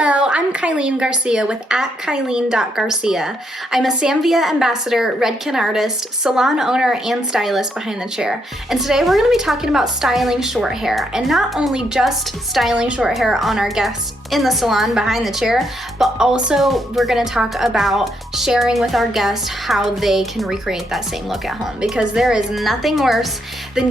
Hello, I'm Kyleen Garcia with @Kyleen.Garcia. I'm a Samvia ambassador, Redken artist, salon owner, and stylist behind the chair. And today we're going to be talking about styling short hair, and not only just styling short hair on our guests in the salon behind the chair, but also we're going to talk about sharing with our guests how they can recreate that same look at home, because there is nothing worse than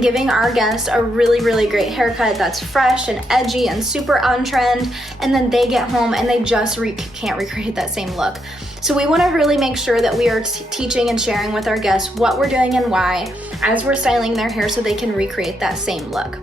giving our guests a really great haircut that's fresh and edgy and super on trend, and then they get home and they just can't recreate that same look. So we want to really make sure that we are teaching and sharing with our guests what we're doing and why as we're styling their hair so they can recreate that same look.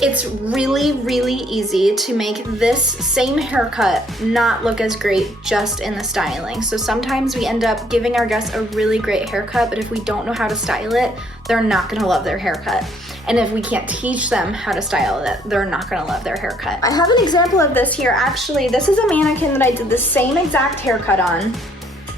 It's really easy to make this same haircut not look as great just in the styling. So sometimes we end up giving our guests a really great haircut, but if we don't know how to style it, they're not gonna love their haircut. And if we can't teach them how to style it, they're not gonna love their haircut. I have an example of this here. Actually, this is a mannequin that I did the same exact haircut on,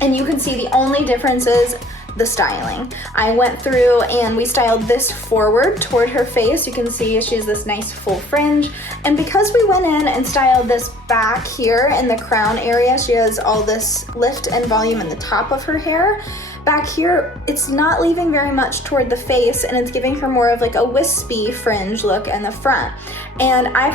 and you can see the only difference is the styling. I went through and we styled this forward toward her face. You can see she has this nice full fringe. And because we went in and styled this back here in the crown area, she has all this lift and volume in the top of her hair. Back here, it's not leaving very much toward the face, and it's giving her more of like a wispy fringe look in the front. And I've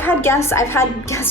had guests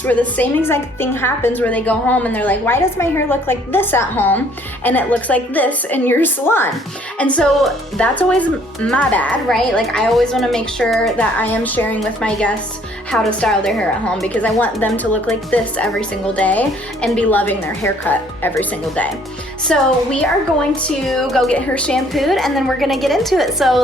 where the same exact thing happens, where they go home and they're like, why does my hair look like this at home and it looks like this in your salon? And so that's always my bad, right? Like, I always want to make sure that I am sharing with my guests how to style their hair at home, because I want them to look like this every single day and be loving their haircut every single day. So we are going to go get her shampooed and then we're gonna get into it. So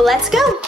let's go.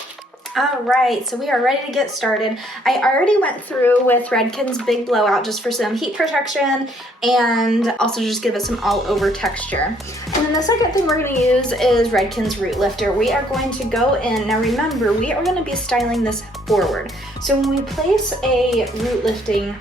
All right, so we are ready to get started. I already went through with Redken's Big Blowout just for some heat protection and also just give us some all over texture. And then the second thing we're gonna use is Redken's Root Lifter. We are going to go in, now remember, we are gonna be styling this forward. So when we place a root lifting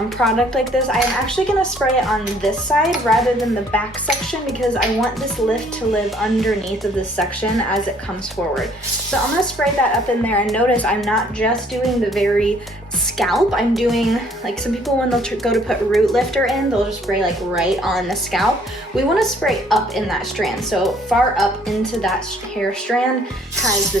product like this, I am actually gonna spray it on this side rather than the back section, because I want this lift to live underneath of this section as it comes forward. So I'm gonna spray that up in there, and notice I'm not just doing the very scalp. I'm doing, like some people when they'll go to put root lifter in, they'll just spray like right on the scalp. We wanna spray up in that strand. So far up into that hair strand has the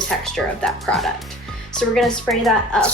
texture of that product. So we're gonna spray that up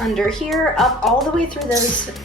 under here, up all the way through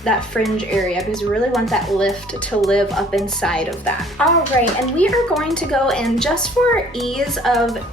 that fringe area, because we really want that lift to live up inside of that. All right, and we are going to go in, just for ease of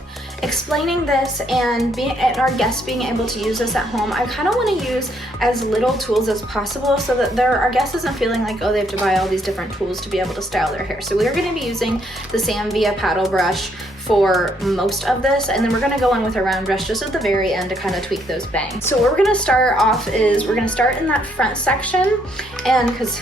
explaining this and our guests being able to use this at home, I kind of want to use as little tools as possible so that our guest isn't feeling like, oh, they have to buy all these different tools to be able to style their hair. So we are going to be using the Samvia paddle brush for most of this, and then we're going to go in with a round brush just at the very end to kind of tweak those bangs. So what we're going to start off is we're going to start in that front section, and because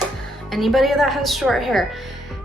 anybody that has short hair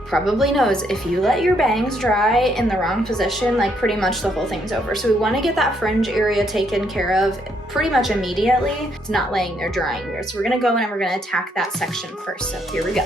probably knows if you let your bangs dry in the wrong position, like pretty much the whole thing's over. So we want to get that fringe area taken care of pretty much immediately. It's not laying there drying weird. So we're going to go in and we're going to attack that section first. So here we go.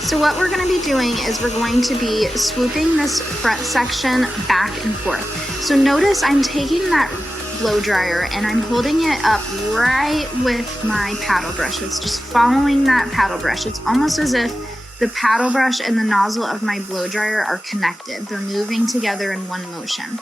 So what we're going to be doing is we're going to be swooping this front section back and forth. So notice I'm taking that blow dryer and I'm holding it up right with my paddle brush. It's just following that paddle brush. It's almost as if the paddle brush and the nozzle of my blow dryer are connected. They're moving together in one motion.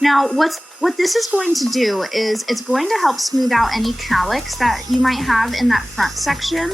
Now, what this is going to do is it's going to help smooth out any cowlicks that you might have in that front section,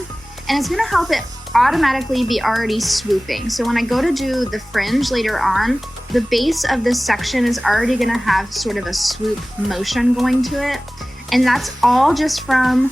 and it's going to help it automatically be already swooping. So when I go to do the fringe later on, the base of this section is already going to have sort of a swoop motion going to it, and that's all just from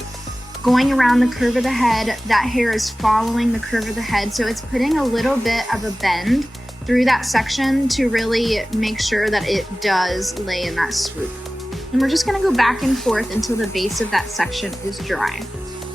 going around the curve of the head. That hair is following the curve of the head, so it's putting a little bit of a bend through that section to really make sure that it does lay in that swoop. And we're just gonna go back and forth until the base of that section is dry.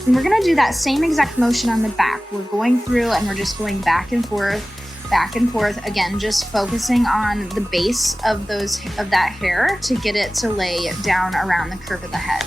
And we're gonna do that same exact motion on the back. We're going through and we're just going back and forth, again, just focusing on the base of that hair to get it to lay down around the curve of the head.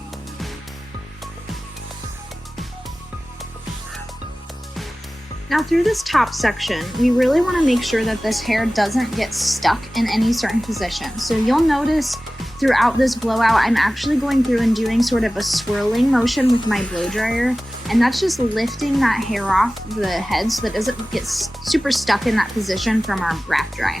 Now through this top section, we really want to make sure that this hair doesn't get stuck in any certain position. So you'll notice throughout this blowout, I'm actually going through and doing sort of a swirling motion with my blow dryer, and that's just lifting that hair off the head so that it doesn't get super stuck in that position from our wrap dry.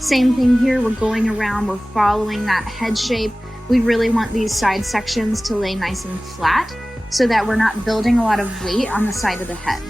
Same thing here, we're going around, we're following that head shape. We really want these side sections to lay nice and flat so that we're not building a lot of weight on the side of the head.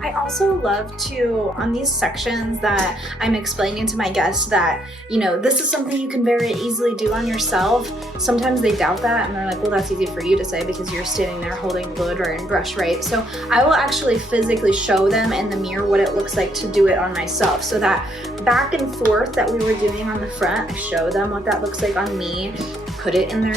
I also love to, on these sections that I'm explaining to my guests that, you know, this is something you can very easily do on yourself. Sometimes they doubt that and they're like, well, that's easy for you to say because you're standing there holding blow dryer and brush, right? So I will actually physically show them in the mirror what it looks like to do it on myself. So that back and forth that we were doing on the front, I show them what that looks like on me. Put it in their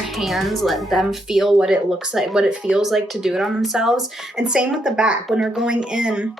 hands, let them feel what it looks like, what it feels like to do it on themselves. And same with the back, when we're going in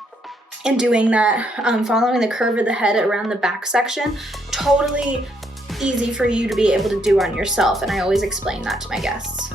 and doing that, following the curve of the head around the back section, totally easy for you to be able to do on yourself. And I always explain that to my guests.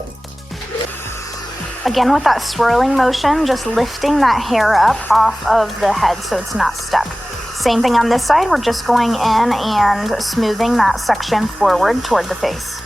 Again, with that swirling motion, just lifting that hair up off of the head so it's not stuck. Same thing on this side, we're just going in and smoothing that section forward toward the face.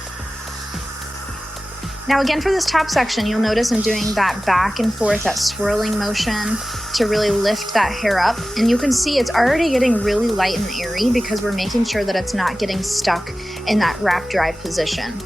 Now again, for this top section, you'll notice I'm doing that back and forth, that swirling motion to really lift that hair up. And you can see it's already getting really light and airy because we're making sure that it's not getting stuck in that wrap dry position.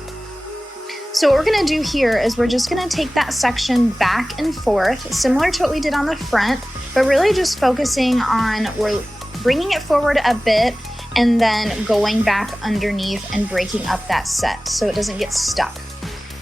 So what we're gonna do here is we're just gonna take that section back and forth, similar to what we did on the front, but really just focusing on, we're bringing it forward a bit and then going back underneath and breaking up that set so it doesn't get stuck.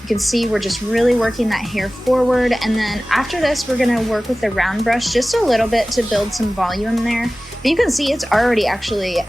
You can see we're just really working that hair forward, and then after this we're gonna work with the round brush just a little bit to build some volume there. But you can see it's already actually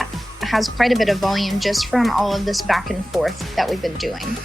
has quite a bit of volume just from all of this back and forth that we've been doing.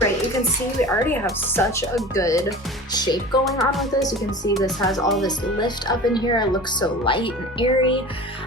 Right, you can see we already have such a good shape going on with this. You can see this has all this lift up in here. It looks so light and airy.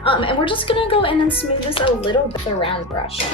And we're just gonna go in and smooth this a little bit with the round brush.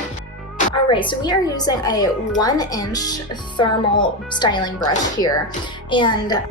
All right, so we are using a 1-inch thermal styling brush here. And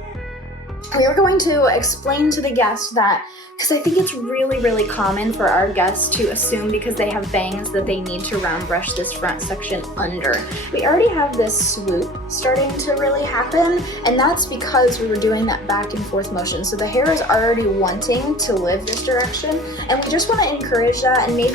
we are going to explain to the guest that, because I think it's really, really common for our guests to assume because they have bangs that they need to round brush this front section under. We already have this swoop starting to really happen, and that's because we were doing that back and forth motion. So the hair is already wanting to live this direction, and we just want to encourage that and maybe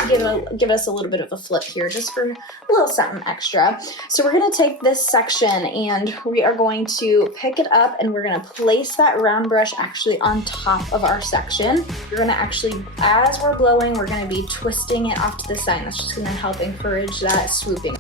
give us a little bit of a flip here just for a little something extra. So we're going to take this section and we are going to pick it up and we're going to place that round brush actually on top of our section. We're gonna actually, as we're blowing, we're gonna be twisting it off to the side. That's just gonna help encourage that swooping.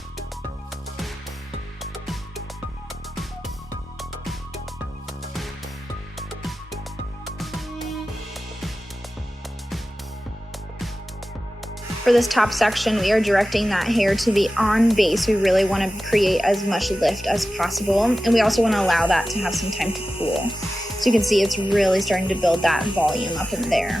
For this top section, we are directing that hair to be on base. We really want to create as much lift as possible, and we also want to allow that to have some time to cool. So you can see it's really starting to build that volume up in there.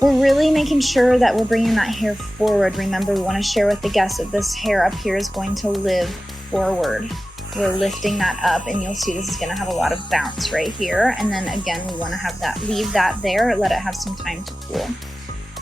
We're really making sure that we're bringing that hair forward. Remember, we want to share with the guests that this hair up here is going to live forward. We're lifting that up, and you'll see this is going to have a lot of bounce right here. And then again, we want to have that, leave that there, let it have some time to cool.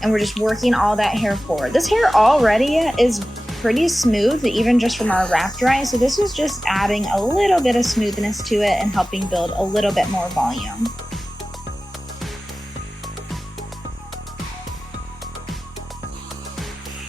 And we're just working all that hair forward. This hair already is pretty smooth, even just from our wrap dry. So this is just adding a little bit of smoothness to it and helping build a little bit more volume.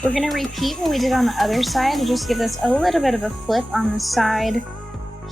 We're gonna repeat what we did on the other side and just give this a little bit of a flip on the side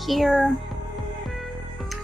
here.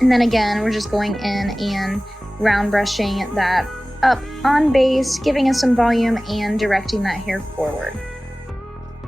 And then again, we're just going in and round brushing that up on base, giving us some volume and directing that hair forward.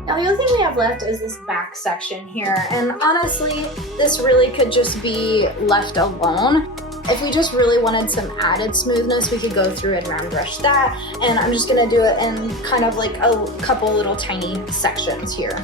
Now the other thing we have left is this back section here, and honestly, this really could just be left alone. If we just really wanted some added smoothness, we could go through and round brush that, and I'm just gonna do it in kind of like a couple little tiny sections here.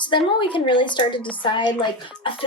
So then when we can really start to decide, like,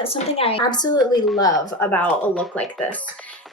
something I absolutely love about a look like this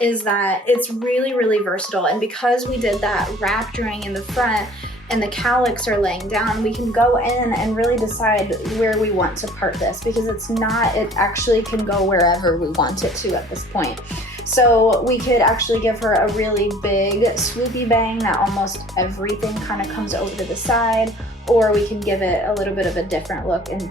is that it's really, really versatile. And because we did that wrap drying in the front and the cowlicks are laying down, we can go in and really decide where we want to part this, because it actually can go wherever we want it to at this point. So we could actually give her a really big swoopy bang that almost everything kind of comes over to the side, or we can give it a little bit of a different look and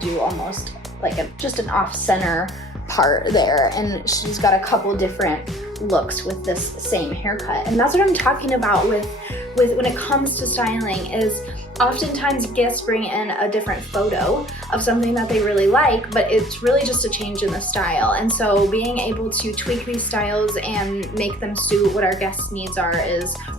do almost like just an off-center part there. And she's got a couple different looks with this same haircut. And that's what I'm talking about with when it comes to styling, is oftentimes guests bring in a different photo of something that they really like, but it's really just a change in the style. And so being able to tweak these styles and make them suit what our guests' needs are is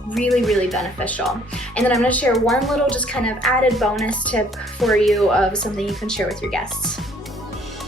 really, really beneficial. And then I'm gonna share one little just kind of added bonus tip for you of something you can share with your guests.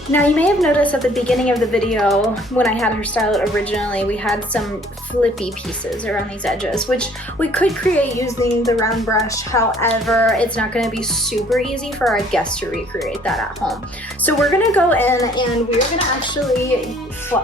Now you may have noticed at the beginning of the video when I had her styled originally, we had some flippy pieces around these edges, which we could create using the round brush. However, it's not going to be super easy for our guests to recreate that at home. So we're going to go in and we're going to actually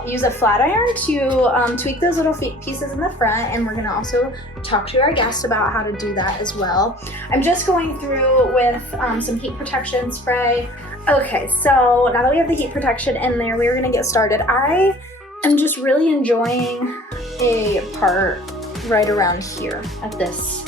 use a flat iron to tweak those little pieces in the front, and we're going to also talk to our guests about how to do that as well. I'm just going through with some heat protection spray. Okay, so now that we have the heat protection in there, we're gonna get started. I am just really enjoying a part right around here at this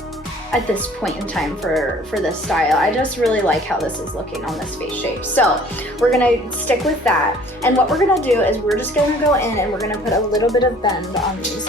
point in time for this style. I just really like how this is looking on this face shape. So we're gonna stick with that. And what we're gonna do is we're just gonna go in and we're gonna put a little bit of bend on these.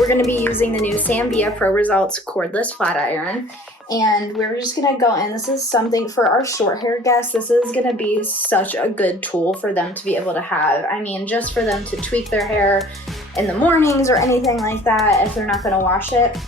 We're gonna be using the new Salon Pro Results cordless flat iron. And we're just gonna go in. This is something for our short hair guests. This is gonna be such a good tool for them to be able to have. I mean, just for them to tweak their hair in the mornings or anything like that if they're not gonna wash it.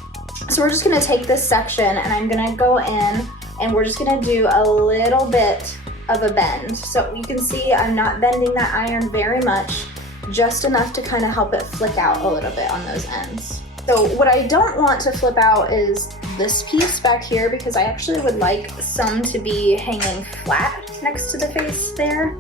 So we're just gonna take this section and I'm gonna go in and we're just gonna do a little bit of a bend. So you can see I'm not bending that iron very much, just enough to kind of help it flick out a little bit on those ends. So what I don't want to flip out is this piece back here, because I actually would like some to be hanging flat next to the face there.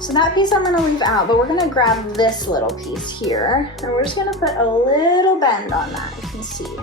So that piece I'm gonna leave out, but we're gonna grab this little piece here and we're just gonna put a little bend on that, you can see.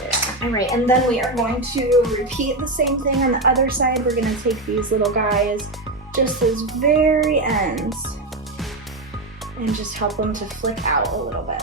There. All right, and then we are going to repeat the same thing on the other side. We're gonna take these little guys, just those very ends, and just help them to flick out a little bit.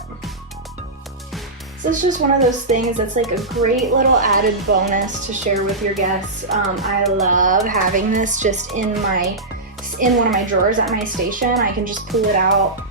So it's just one of those things that's like a great little added bonus to share with your guests. I love having this just in one of my drawers at my station. I can just pull it out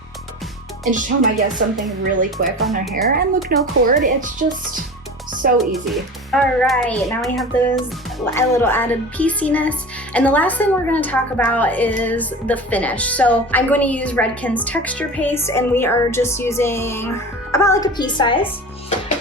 and show my guests something really quick on their hair, and look, no cord. It's just so easy. All right, now we have those a little added pieciness. And the last thing we're gonna talk about is the finish. So I'm going to use Redken's texture paste, and we are just using about like a pea size.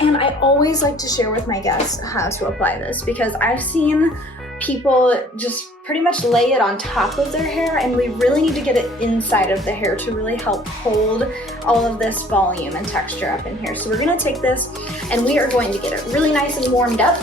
And I always like to share with my guests how to apply this, because I've seen people just pretty much lay it on top of their hair, and we really need to get it inside of the hair to really help hold all of this volume and texture up in here. So we're gonna take this and we are going to get it really nice and warmed up.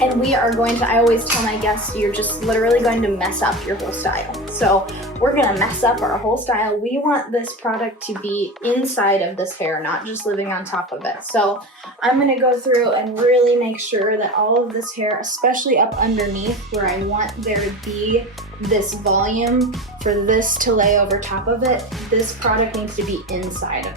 And we are going to, I always tell my guests, you're just literally going to mess up your whole style. So we're gonna mess up our whole style. We want this product to be inside of this hair, not just living on top of it. So I'm gonna go through and really make sure that all of this hair, especially up underneath where I want there to be this volume for this to lay over top of it, this product needs to be inside of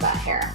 that hair.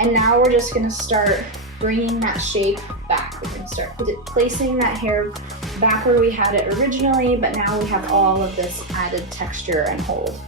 And now we're just gonna start bringing that shape back. We're gonna start placing that hair back where we had it originally, but now we have all of this added texture and hold.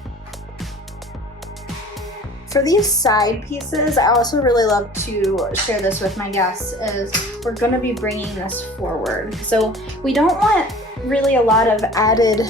For these side pieces, I also really love to share this with my guests, is we're gonna be bringing this forward. So we don't want really a lot of added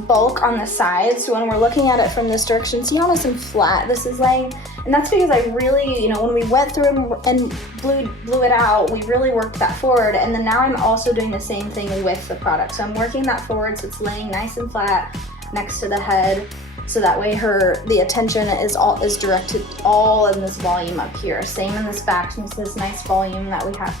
bulk on the sides. So when we're looking at it from this direction, see how nice and flat this is laying? And that's because I really, when we went through and blew it out, we really worked that forward. And then now I'm also doing the same thing with the product. So I'm working that forward so it's laying nice and flat next to the head. So that way the attention is directed all in this volume up here. Same in this back, so it's this nice volume that we have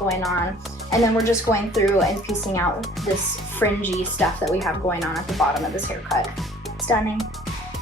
going on. And then we're just going through and piecing out this fringy stuff that we have going on at the bottom of this haircut. Stunning.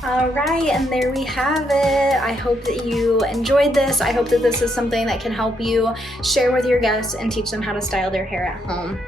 All right, and there we have it. I hope that you enjoyed this. I hope that this is something that can help you share with your guests and teach them how to style their hair at home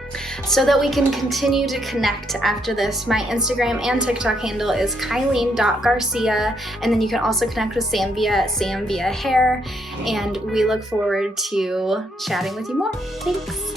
so that we can continue to connect after this. My Instagram and TikTok handle is Kyleen.Garcia, and then you can also connect with Sam via Sam Via Hair, and we look forward to chatting with you more. Thanks.